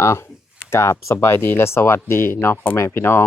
อ้าวกราบสบายดีและสวัสดีเนาะพ่อแม่พี่น้อง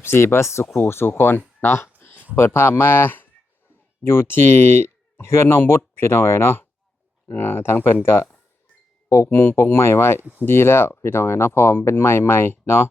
FC เบิร์สสุขูสู่คนเนาะเปิดภาพมาอยู่ที่เฮือนน้องบุตรพี่น้องเนาะทั้งเพิ่นก็ปลูกมุงปลูกไม้ไว้ดีแล้วพี่น้องเนาะเพอมันเป็นไม้ใหม่เนาะ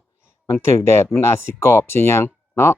มันถึกแดดมันอาจสิกรอบสิหยังเนาะ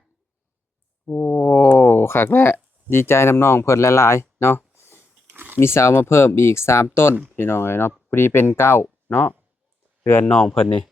โอ้คักแหละดีใจนำน้องเพิ่นหลายๆเนาะมีเสามาเพิ่มอีก3ต้นพี่น้องเนาะพอดีเป็น9เนาะเฮือนน้องเพิ่นนี่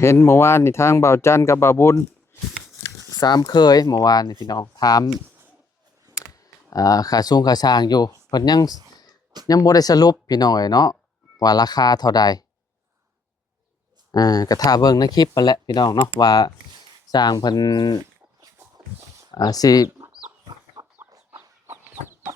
เห็นเมื่อวานนี่ทางเบาจันกับเบาบุญสามเคยเมื่อวานนี่พี่น้องถามค่าสูงค่าช่างอยู่เพิ่นยังบ่ได้สรุปพี่น้องเนาะว่าราคาเท่าใดก็ท่าเบิ่งในคลิปไปแหละพี่น้องเนาะว่าสร้างเพิ่นสิ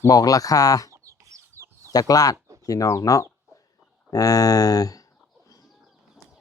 บอกราคาจากล้านพี่น้องเนาะเอ่อ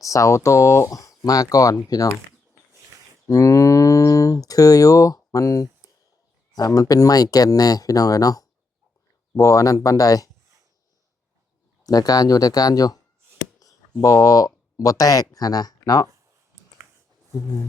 เสาโตมาก่อนพี่น้องอืคืออยู่มันเป็นไม้แก่นแน่พี่น้องเอ้ยเนาะบ่อันนั้นปานใดได้การอยู่บ่บ่แตกหั่นน่ะเนาะอืม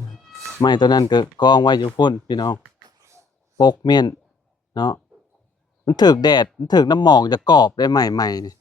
ไม้ตัวนั้นก็กองไว้อยู่พุ่นพี่น้องปกเม่นเนาะมันถึกแดดมันถึกน้ำหมอกจะกรอบได้ใหม่ๆนี่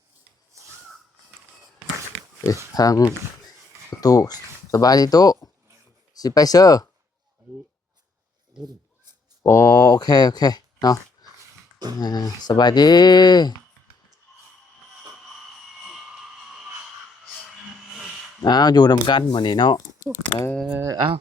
ทางประตูสบายดีตู้สิไปเซอร์โอโอเคเนาะสบายดีอยู่นำกันมื้อนี้เนาะอ้าว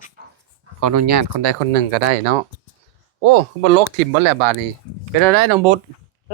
ขออนุญาตคนใดคนหนึ่งก็ได้เนาะโอ้บ่ลกถิ่มบ่แล้วบาดนี้เป็นอะไรน้องบุตร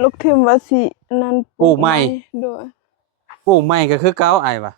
ลูกทิมว่าสินั่นปลูกไม้โดยปลูกไม้ก็คือเก่าอ้ายว่ะ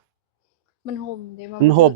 มันห่มเด้มันห่ม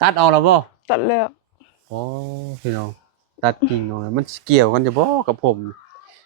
ตัดเอาแล้วบ่ตัดแล้ว โอ้พี่น้องตัดกิ่งหน่อยมันเกี่ยวกันจะบ่กับผม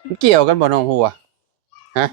มันเกี่ยวกันบ่น้องหัวฮะ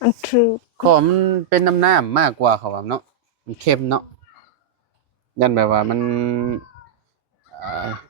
อันทรูก็มันเป็นน้ำมากกว่าเขาว่าเนาะมันเค็มเนาะยันแบบว่ามัน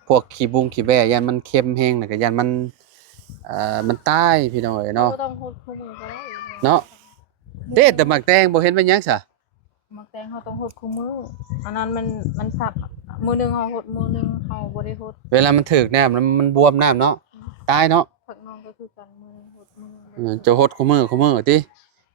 พวกขี้บุ้งขี้แบ่ยันมันเค็มแห้งแล้วก็ยันมันตายพี่น้องเอ้ยเนาะต้องหดคู่มือก็ได้เนาะเด้แต่หมักแตงบ่เห็นเป็นหยังซะมักแตงเขาต้องหดคู่มืออันนั้นมันสับมือหนึงเขาหดมือหนึงเขาบ่ได้หดเวลามันถึกน้ำมันบวมน้ำเนาะตายเนาะผักน้องก็คือกันมือหนึงหดมือหนึงจะหดคู่มือติ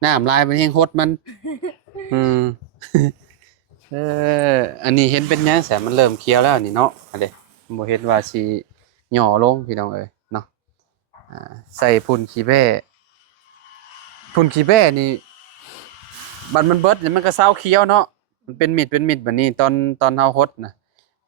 น้ำลายมันแห้งหดมันอืมอันนี้เห็นเป็นหยังแสมันเริ่มเคี้ยวแล้วนี่เนาะอันเด้บ่เห็นว่าสิหย่อลงพี่น้องเอ้ยเนาะใส่พุ่นขี้แบ้นี่บัดมันเบิดนี่มันก็เซาเคี้ยวเนาะมันเป็นมิดบัดนี้ตอนเฮาหดน่ะ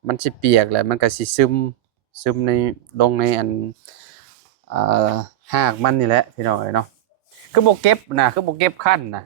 มันสิเปียกแล้วมันก็สิซึมในลงในอันอ่หากมันนี่แหละพี่น้องเอ้ยเนาะคือบ่เก็บน่ะคือบ่เก็บคั่นน่ะ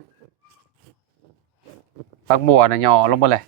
ผักบัวน่ะหย่อลงบ่เลย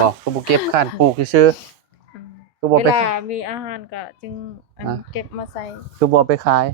บ่คือบ่เก็บคั่นปลูกซื่อๆคือบ่เวไปลามีอาหารก็จึงเก็บมาใส่คือบ่ไปขาย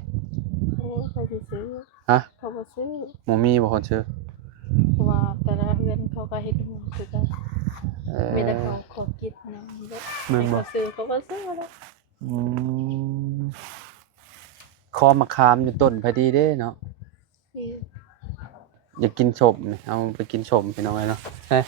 โอ้ใครสิซื้อฮะเขาบ่ซื้อบ่มีบ่คนซื้อเพราะว่าแต่ละเฮือนเขาก็เฮ็ดหุ่มคือกันมีแต่เขาขอกินนะเบิดให้เขาซื้อเขาบ่ซื้อแล้ว อืมคอมะขามอยู่ต้นพอดีเด้เนาะอยากกินชมนี่เอาไปกินชมพี่น้องเนาะเฮ้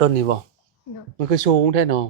ต้นนี้บ่มันคือสูงแท้น้อง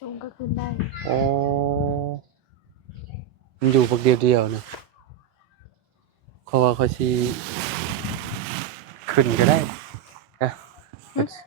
สูงก็ขึ้นได้โอ้มันอยู่พวกเดียวๆนะเขาว่าเขาสิขึ้นก็ได้นะ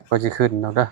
เขาสิขึ้นเนาะเด้อ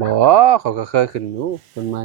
บ่เขาก็เคยขึ้นอยู่ต้นไม้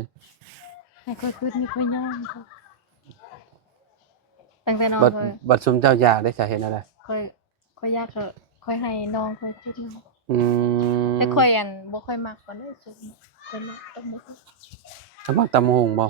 ให้ค่อยขึ้นนี่ค่อยย่างค่ะตั้งแต่น้องเลยบัดซุมเจ้าอยากได้สาเหตุอะไรค่อยยากก็ค่อยให้น้องค่อยขึ้นแต่มค่อยบ่ค่อยมักก็ได้สูงค่อยมักต้องบ่สมัครตำหงบ่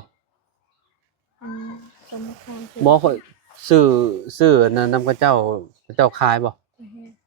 ต้องบ่ค่อยบ่ค่อยซื้ออันนั้นนำกับเจ้าขายบ่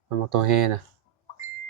มันบ่ตัวแฮน่ะ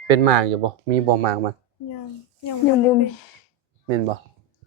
เป็นหมากอยู่บ่มีบ่หมากมันยังบ่มี แม่นบ่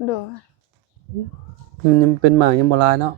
โดยมันยังเป็นหมากยังบ่ลายเนาะ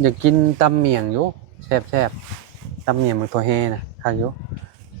อยากกินตำเมี่ยงอยู่แซ่บๆตำเมี่ยงมันตัวแฮน่ะคักอยู่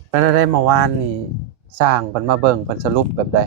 แล้วได้เมื่อวานนี่สร้างเพิ่นมาเบิ่งเพิ่นสรุปแบบใด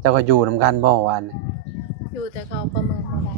เจ้าก็อยู่นำกันบ่เมื่อวานนี่อยู่แต่เขาประเมินบ่ได้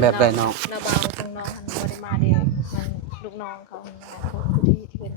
แบบใดน้องระบาวของน้องหั่น บ่ได้มาเด้มันลูกน้องเขาผู้ที่เป็น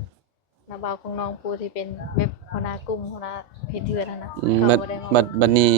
นาบ่าวของน้องผู้ที่เป็นแบบหัวหน้ากลุ่มหัวหน้าเพจเทือนนั่นน่ะเขาบ่ได้มา บัดนี้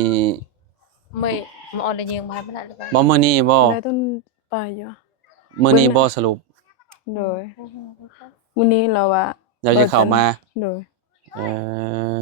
ไม่มาออนได้ยิงมาบ่ได้หรือเปล่า บ่มื้อนี้บ่ ได้ต้นไปอยู่ มื้อนี้บ่สรุป โดยวันนี้เราว่า เราจะเข้ามา โดย เอ่อ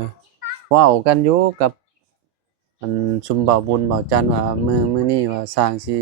เว้ากันอยู่กับอันชุมบ่าวบุญบ่าวจันทร์ว่ามื้อนี้ว่าสร้างสิ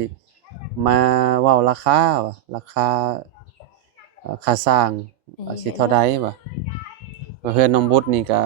มาเว้าราคาว่าราคาค่าสร้างว่าสิเท่าใดว่าเฮือนน้องบุตรนี่ก็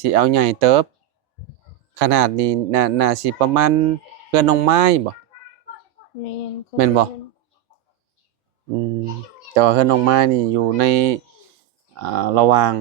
สิเอาใหญ่เติบ ขนาดนี้น่าสิประมาณเฮือนน้องไม้บ่ แม่นบ่ แต่ว่าเฮือนน้องไม้นี่อยู่ในระหว่าง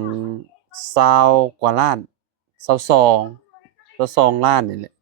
20กว่าล้าน22ล้านนี่แหละ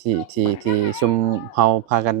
ที่ชุมเฮาพากัน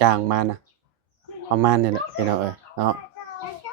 จ้างมานะประมาณนี้แหละพี่น้องเอ้ยเนาะ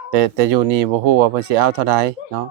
แต่อยู่นี่บ่ฮู้ว่าเพิ่นสิเอาเท่าใดเนาะ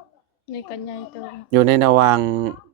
ในกันใหญ่เติม อยู่ในระหว่าง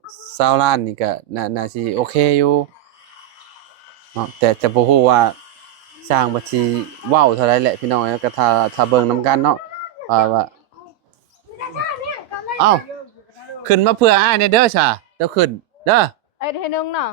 20ล้านนี่ก็น่าสิโอเคอยู่เนาะแต่จะบ่ฮู้ว่าสร้างบัดสิเว้าเท่าใดแหละพี่น้องก็ถ้าเบิ่งนํกันเนาะว่าเอ้าขึ้นมาเพื่ออ้ายแน่เด้อช่าเจ้าขึ้นเด้อ ไอ้เทนึงเนาะ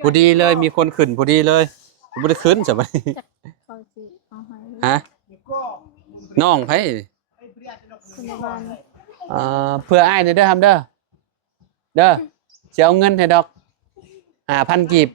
พอดีเลยมีคนขึ้นพอดีเลยบ่ได้ขึ้นซะบัดนี้ เขาสิเอาให้ ฮะน้องไผ คุณบ้าน เพื่ออ้ายแน่เด้อครับเด้อสิเอาเงินให้ดอก5,000กีบ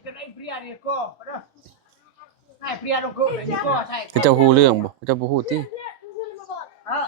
คือเจ้าฮู้เรื่องบ่เจ้าบ่ฮู้ติ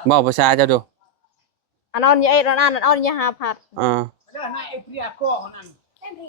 เว้าภาษาเจ้าดู อันนั้นอย่าอันนั้นเอาอย่าหาผัด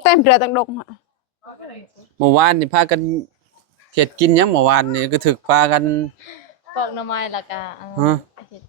เต็มเปลือกตังดงค่ะ เมื่อวานนี่พากันเฮ็ดกินหยังเมื่อวานนี่ก็ถึกพากัน ปอกหน่อไม้แล้วก็เฮ็ด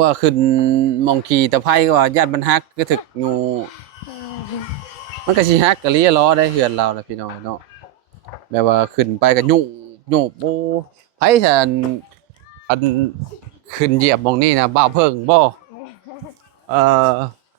ว่าขึ้นมองขี่ตะไผก็ว่าญาติมันฮักก็ถึกงูมันก็สิฮักกะลีล้อได้เฮือนเราล่ะพี่น้องเนาะแบบว่าขึ้นไปก็ยุ่งโอ้ไผฉันอันขึ้นเหยียบหม้องนี้นะบ่าวเพิ่งบ่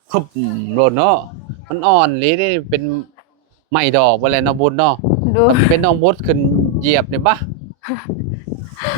พึบโลดเนาะมันอ่อนเลยได้เป็นไม้ดอกบ่แลเนาะบุญเนาะ โดย เป็นน้องบดขึ้นเหยียบนี่บ่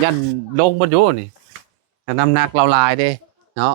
ยันลงบ่อยู่นี่น้ำหนักเราหลายเด้เนาะ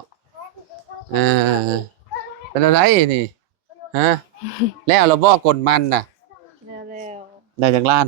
เป็นอะไรนี่ฮะแล้วเราบ่กดมันน่ะ แล้ว ได้จากล้าน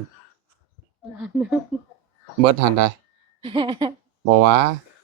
เบิดหันได้บ่ว่า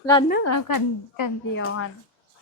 ร้านนึงเอากันเดียวหัน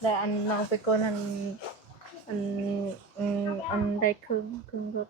แต่อันน้องไปก่อนอันได้ครึ่งรถ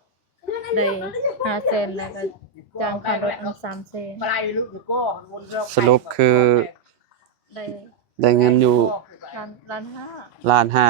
ได้500,000แล้วก็จ้างค่ารถ300,000 สรุปคือ ได้เงินอยู่ ล้านห้า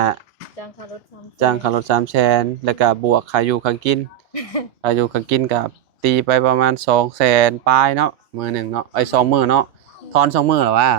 1,500,000 จ้างค่ารถ300,000 จ้างค่ารถ300,000แล้วก็บวกค่าอยู่ค่ากินค่าอยู่ค่ากินก็ตีไปประมาณ200,000ปลายเนาะมื้อหนึงเนาะไอ้2มื้อเนาะทอน2มื้อเหรอวะ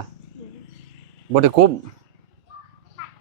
บ่ได้คุ้ม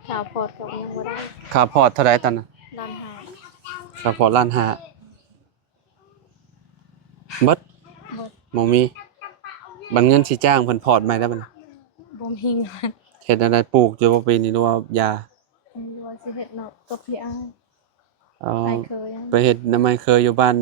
ค่าพอร์ตก็ยังบ่ได้ ค่าพอร์ตเท่าใดตอนน่ะ ล้านห้า ค่าพอร์ต1,500,000เบิด หมด บ่มีบัดเงินสิจ้างเพิ่นพอร์ตใหม่ได้บ่น่ะ บ่มีเงิน เฮ็ดอะไรปลูกอยู่บ่ปีนี้หรือว่ายา อันนี้ว่าสิเฮ็ดเนาะกับพี่อ้าย เอา อ้ายเคยยัง ไปเฮ็ดน้ำไม้เคยอยู่บ้าน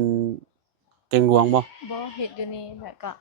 เก่งหลวงบ่ บ่เฮ็ดอยู่นี่แล้วก็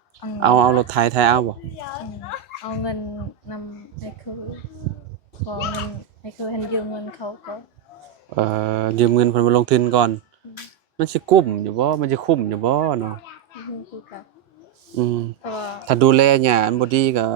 เอารถไถเอาบ่ เอาเงินนำให้คือขอเงินให้คือให้ยืมเงินเขาก็ ยืมเงินเพิ่นมาลงทุนก่อน มันสิกุ้มอยู่บ่มันสิคุ้มอยู่บ่เนาะ คือกับ อืม เพราะว่า ถ้าดูแลหญ้าอันบ่ดีก็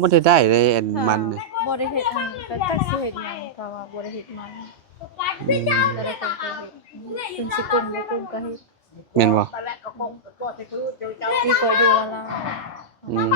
บ่ได้เลยอันมันนี่ บ่ได้เฮ็ดอันก็จักสิเฮ็ดหยังแต่ว่าบ่ได้เฮ็ดมันแล้วได้ก็เฮ็ดถึงสิกุมบ่กุมก็เฮ็ด แม่นบ่ ดีกว่าอยู่แล้ว อืม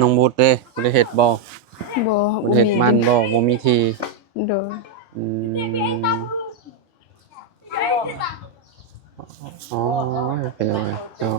น้องบุตรเด้บ่ได้เฮ็ดบ่ บ่ บ่ได้เฮ็ดมันบ่บ่มีที่ โดย อืมอ๋อเป็นอะไรเนาะ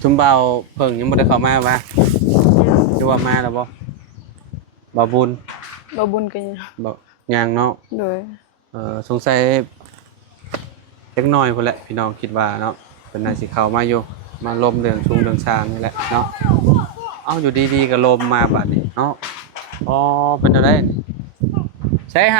ชุมเบาเพิ่งยังบ่ได้เข้ามาวะหรือว่ามาแล้วบ่บ่บุญ บ่บุญกันอยู่ บ่ยังเนาะ โดย สงสัยเล็กน้อยพุ่นแหละพี่น้องคิดว่าเนาะเพิ่นน่าสิเข้ามาอยู่มาลมเรื่องชุงเรื่องช้างนี่แหละเนาะเอ้าอยู่ดีๆก็ลมมาบัดนี้เนาะอ๋อเป็นจังได๋นี่ใช้ห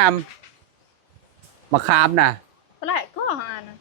ำมะขามน่ะ แปลกก็หานะ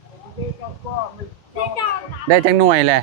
ได้จังหน่วยแหละ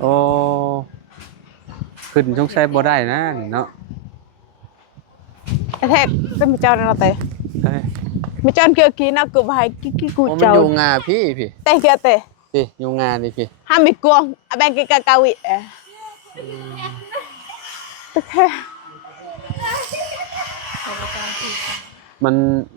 โอ้ขึ้นสงสัยบ่ได้นะนี่เนาะ ไอ้เทพเป็นมิจอนเราเตะ เฮ้ย มิจอนเกี่ยวกี้นักกูบายกี้กู โอ้มัน เจ้า อยู่งาพี่พี่ เตะเกี่ยวเตะ พี่อยู่งาดิพี่ ห้ามมีกวงอะแบงกิกากาวิตะแค่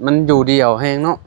มันอยู่เดียวแฮงเนาะ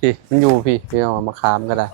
พี่มันอยู่พี่เอามาคามก็ได้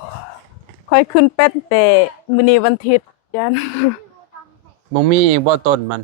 ค่อยขึ้นเป็นแต่มื้อนี้วันอาทิตย์ยัน บ่มีอีกบ่ต้นมัน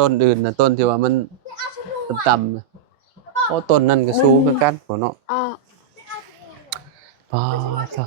ต้นอื่นน่ะต้นที่ว่ามันต่ำๆน่ะโอ้ต้นนั่นก็สูงคือกันบ่เนาะ อ่า ปาซะ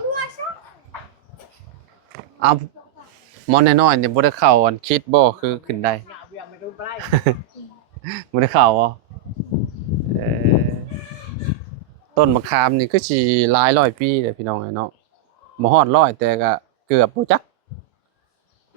เอาหมอนน้อยๆนี่บ่ได้เข้าอันคิดบ่คือขึ้นได้ บ่ได้เข้าบ่เอ่อต้นมะขามนี่คือสิหลายร้อยปีเด้อพี่น้องเอ้ยเนาะบ่ฮอด100แต่ก็เกือบบ่จัก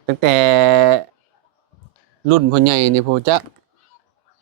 ตั้งแต่รุ่นพ่อใหญ่นี่ผู้จัก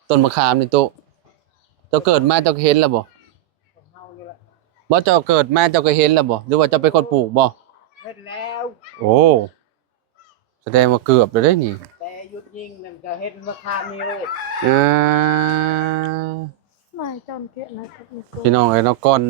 ต้นมะขามนี่โตเจ้าเกิดมาเจ้าก็เห็นแล้วบ่บ่เจ้าเกิดมาเจ้าก็เห็นแล้วบ่หรือว่าเจ้าเป็นคนปลูกบ่ เห็นแล้ว โอ้แสดงว่าเกือบแล้วได้นี่ แต่หยุดยิงนั่นก็เห็นมะขามนี่เลย อ่า ไม่จอนเกะนะกับมีกู พี่น้องเอ้ยเนาะก่อน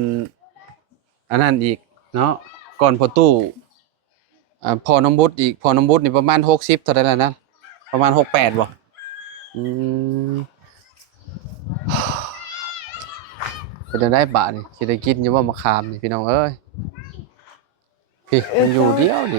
อันนั้นอีกเนาะก่อนพอตู้พอน้องบุตรอีกพอน้องบุตรนี่ประมาณ60เท่าไหร่แล้วนะประมาณ68บ่อืมจะได้บาทนี่สิได้กินอยู่ว่ามะขามนี่พี่น้องเอ้ยพี่มันอยู่เดียวอยู่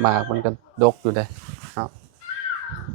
หมากมันก็ดกอยู่เด้เนาะ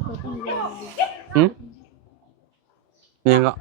ก็ต้องเรียนดี หึเนี่ยก็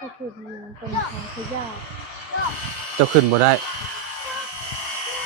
ก็คือมันเป็นของขยะ เจ้าขึ้นบ่ได้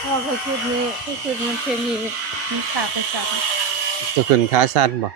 เพราะก็คือนี่ก็คือมันเป็นมีขาประจำ เจ้าขึ้นขาสั้นบ่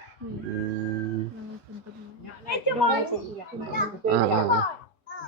อืม มันเป็นตัวนี้โดนอะไรสักอย่าง อ่า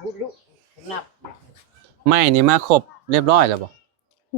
บุลุนับ ๆไม่นี่มาครบเรียบร้อยแล้วบ่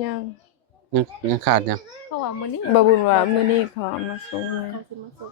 ยัง ยังขาดยัง เพราะว่ามื้อนี้ บาบุญว่ามื้อนี้เขาเอามาส่งเลย เขาสิมาส่ง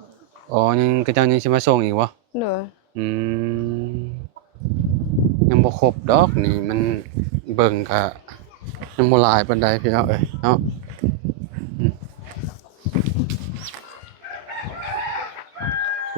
อ๋อยังกระเจ้ายังสิมาส่งอีกบ่ เด้อ อืมยังบ่ครบดอกนี่มันเบิ่งก็ยังบ่หลายปานใดพี่น้องเอ้ยเนาะอืม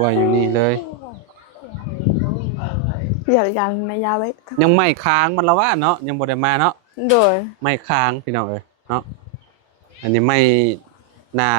ว่าอยู่นี่เลย อย่าในยาไว้ ยังไม่ค้างมันละว่าเนาะยังบ่ได้มาเนาะ โดย ไม่ค้างพี่น้องเอ้ยเนาะอันนี้ไม่หน้า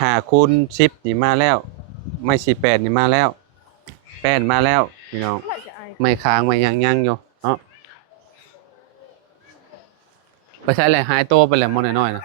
5คูณ10นี่มาแล้วไม่48นี่มาแล้วแป้นมาแล้วพี่น้อง เราจะอาย ไม่ค้างไม่ยังอยู่เนาะไปใช้อะไรหายตัวไปแล้วมอน้อยๆนะ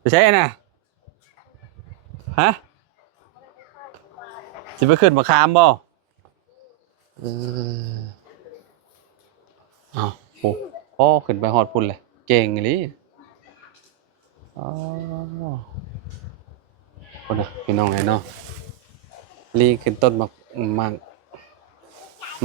ไปใช้น่ะฮะจะไปขึ้นมาคามบ่อ้าวโอ้ขึ้นไปฮอดพุ่นเลยเก่งอีหลีอ๋อคนน่ะพี่น้องไงเนาะลีขึ้นต้นม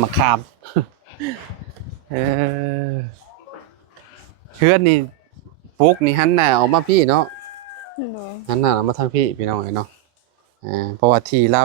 าคาม เออเพื่อนนี่ปลูกนี่หันหน้าออกมาพี่เนาะ โดย หันหน้าออกมาทางพี่พี่น้องเนาะเพราะว่าที่เรา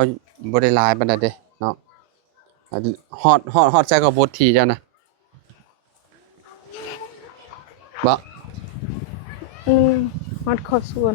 บ่ได้หลายปานใดเด้เนาะฮอดใจกับบทที่เจ้านะบ่ ฮอดครบส่วน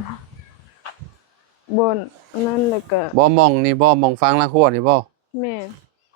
บนนั่นเลยก็ บ่มองนี่บ่มองฟังละขั้วนี่บ่ แม่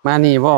มานี่บ่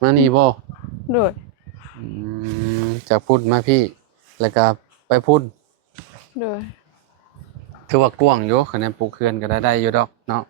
มานี่บ่ โดย จากพุ่นมาพี่ แล้วก็ไปพุ่น โดย คือว่ากว้างอยู่คะแนนปลูกเขื่อนก็ได้อยู่ดอกเนาะ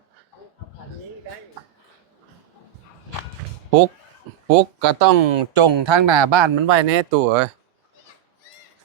ปลูกก็ต้องจงทางหน้าบ้านมันไว้แน่ตัวเอ้ย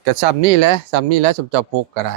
ก็ซ้ำนี่แหละสมเจ้าปลูกก็ได้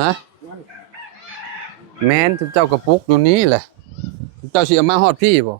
ฮะแม่นสมเจ้าก็ปลูกอยู่นี้แหละสมเจ้าสิเอามาฮอดพี่บ่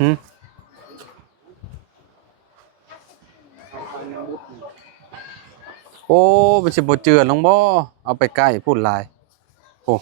หึโอ้มันสิบ่เจือลงบ่เอาไปใกล้พูดหลายโอ้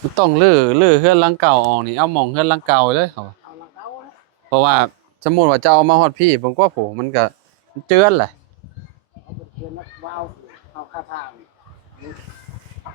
มันต้องลื้อเฮือนหลังเก่าออกนี่เอาหม่องเฮือนหลังเก่าเลยเขาว่า เอาละเขา เพราะว่าสมมุติว่าจะเอามาฮอดพี่ผมก็โหมันก็เจือนแหละ เอาเป็นเพื่อน นักว้าวเอาคาทาง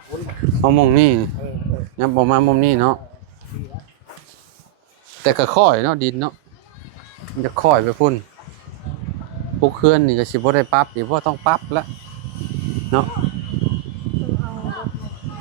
วุ้น เอามองนี่ เออ ยับบ่มามุมนี้เนาะ ดีแล้ว แต่ก็ค่อยเนาะดินเนาะมันจะค่อยไปพุ่นพวกเคลื่อนนี่ก็สิบ่ได้ปรับอีกเพราะต้องปรับแล้วเนาะ ต้องเอารถมา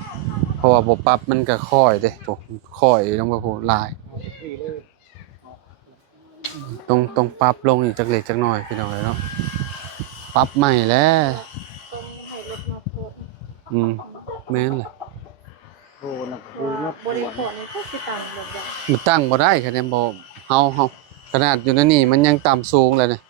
เพราะว่าบ่ปรับมันก็ค่อยเด้พวกค่อยลงไปพูนลาย เอาดีเลย ต้องปรับลงอีกจักเล็กจักน้อยพี่น้องเอ้ยเนาะปรับใหม่แล้ว ต้องให้รถมาโพด แม่นแหละ โอ้นักดูนัก บริโภคนี่ก็สิตังแบบอย่าง มันตั้งบ่ได้คะแนนบ่เฮาขนาดอยู่นั่นนี่มันยังต่ำสูงเลยเนี่ย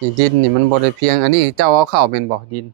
นี่ดินนี่มันบ่ได้เพียงอันนี้เจ้าเอาเข้าแม่นบ่ดิน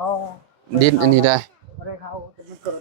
บ่ ดินอันนี้ได้ ไม่ได้เข้าจะมันเกิด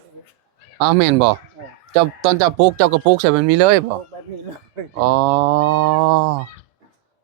อ้าวแม่นบ่ เออ เจ้าตอนเจ้าปลูกเจ้าก็ปลูกใช่มันมีเลยบ่ แบบนี้เลย อ๋อ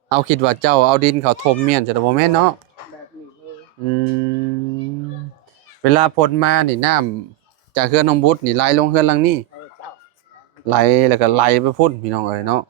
เอาคิดว่าเจ้าเอาดินเขาถมเมียนจะบ่แม่นเนาะ แบบนี้เลย อืมเวลาฝนมานี่น้ำจากเฮือนน้องบุตรนี่ไหลลงเฮือนหลังนี้ เออเจ้า ไหลแล้วก็ไหลไปพุ่นพี่น้องเอ้ยเนาะ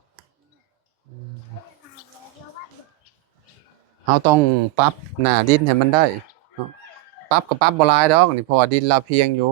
เฮาต้องปรับหน้าดินให้มันได้เนาะปรับก็ปรับบ่หลายดอกนี่เพราะว่าดินเราเพียงอยู่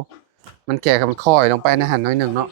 มันแค่มันค่อยลงไปนะหั่นน้อยหนึงเนาะ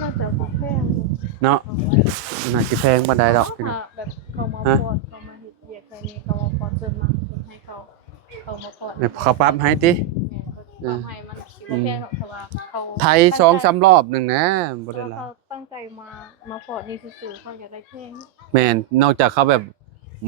น่าจะบ่แพง เนาะน่าสิแพงปานใดดอกพี่น้อง แบบเขามาโพดเขามาเฮ็ดเวียกแค่นี้เขามาโพดจนมาให้เขามาโพด เนี่ยเขาปรับให้ติ แม่ก็ทำให้มันสิบ่แพงหรอกแต่ว่าเขา ไทย2-3รอบหนึงนะบ่ได้หลาย เขาตั้งใจมาโพดนี่ซื่อๆเขาอยากได้เพลง แม่นนอกจากเขาแบบ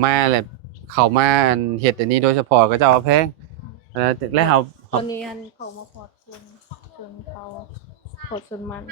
มาแหละเขามาเฮ็ดอันนี้โดยเฉพาะก็เจ้าว่าแพงแล้วเขา ตอนนี้อันเขามาโพดส่วนเขาโพดส่วนมัน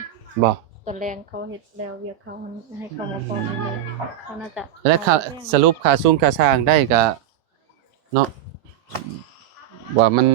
บ่ ตอนแรงเขาเฮ็ดแล้วเวียกเขาให้เขามาโพดนี่เลยเขาน่าจะ และค่าสรุปค่าสูงค่าสร้างได้ก็เนาะว่ามัน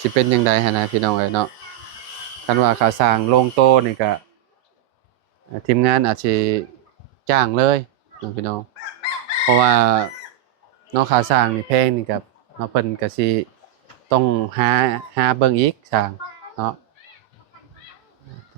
สิเป็นจังได๋หั่นนะพี่น้องเอ้ยเนาะคันว่าค่าสร้างลงโตนี่ก็ทีมงานอาจสิจ้างเลยเนาะพี่น้องเพราะว่าเนาะค่าสร้างนี่แพงนี่ก็เนาะเพิ่นก็สิต้องหาเบิ่งอีกสร้างเนาะ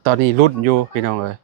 ตอนนี้รุ่นอยู่พี่น้องเอ้ย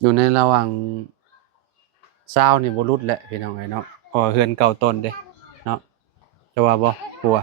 อยู่ในระหว่างซาวนี่บ่รุดแหละพี่น้องเอ้ยเนาะเพอเฮือนเก่าต้นเด้เนาะจะว่าบ่กลัว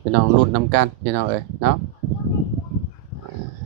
พี่น้องรุ่นนำกันพี่น้องเอ้ยเนาะ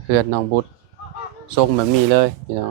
เฮือนน้องบุตรทรงแบบนี้เลยพี่น้อง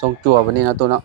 ทรงจั่ววันนี้เนาะตัวเนาะ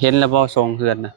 เห็นแล้วบ่ทรงเฮือนน่ะ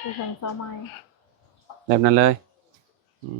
คือทางสมัย แบบนั้นเลยอื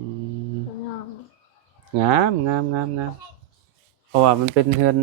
ม สวยงาม งามเพราะว่ามันเป็นเฮือน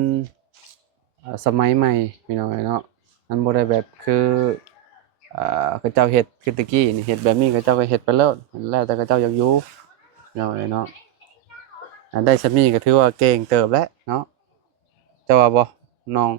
สมัยใหม่พี่น้องเนาะมันบ่ได้แบบคือเขาเจ้าเฮ็ดคือตะกี้นี่เฮ็ดแบบนี้เขาเจ้าก็เฮ็ดไปแล้วแต่เขาเจ้าอยากอยู่พี่น้องเนาะได้ซำนี้ก็ถือว่าเก่งเติบแล้วเนาะเจ้าว่าบ่น้อง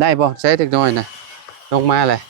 ได้บ่ใช้เด็กน้อยน่ะลงมาเลย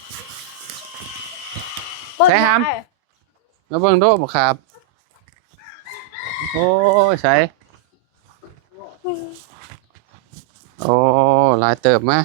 ใช้หามแล้วเบิ่งโดบ่ครับโอ้ยใช้โอ้หลายเติบมา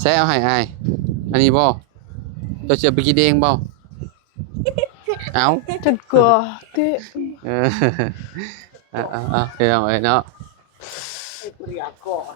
ใช้เอาให้อ้ายอันนี้บ่เจ้าสิไปกินเองบ่เอ้า จนกลัวติ เออพี่น้องเอ้ยเนาะ ไอ้ปริยากร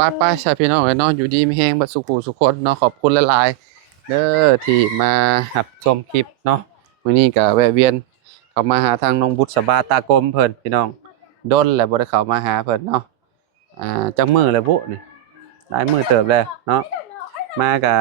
นะ ไปใช่พี่น้องเอ้ยเนาะอยู่ดีมีแฮงบัดสุขุสุขคนเนาะขอบคุณหลายๆเด้อที่มารับชมคลิปเนาะมื้อนี้ก็แวะเวียนเข้ามาหาทางน้องบุษบาตากลมเพิ่นพี่น้องดนแล้วบ่ได้เข้ามาหาเพิ่นเนาะจักมื้อแล้วบุนี่หลายมื้อเติบแล้วเนาะมาก็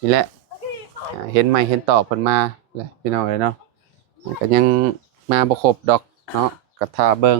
นี่แหละเห็นไหมเห็นตอบเพิ่นมาแหละพี่น้องเอ้ยเนาะก็ยังมาบ่ครบดอกเนาะก็ท่าเบิ่ง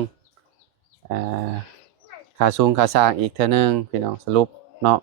ค่าสูงค่าสร้างอีกเทื่อนึงพี่น้องสรุปเนาะ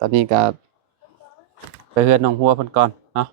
ตอนนี้ก็ไปเฮือนน้องหัวเพิ่นก่อนเนาะ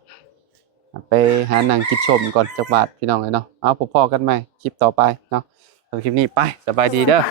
ไปหานั่งกินชมก่อนจักบาทพี่น้องเอ้ยเนาะเอาพบพอกันใหม่คลิปต่อไปเนาะสำหรับคลิปนี้ไปสบายดีเด้อ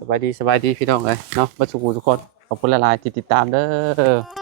สบายดีพี่น้องเอ้ยเนาะบ่สุขทุกคนขอบคุณหลายๆที่ติดตามเด้อ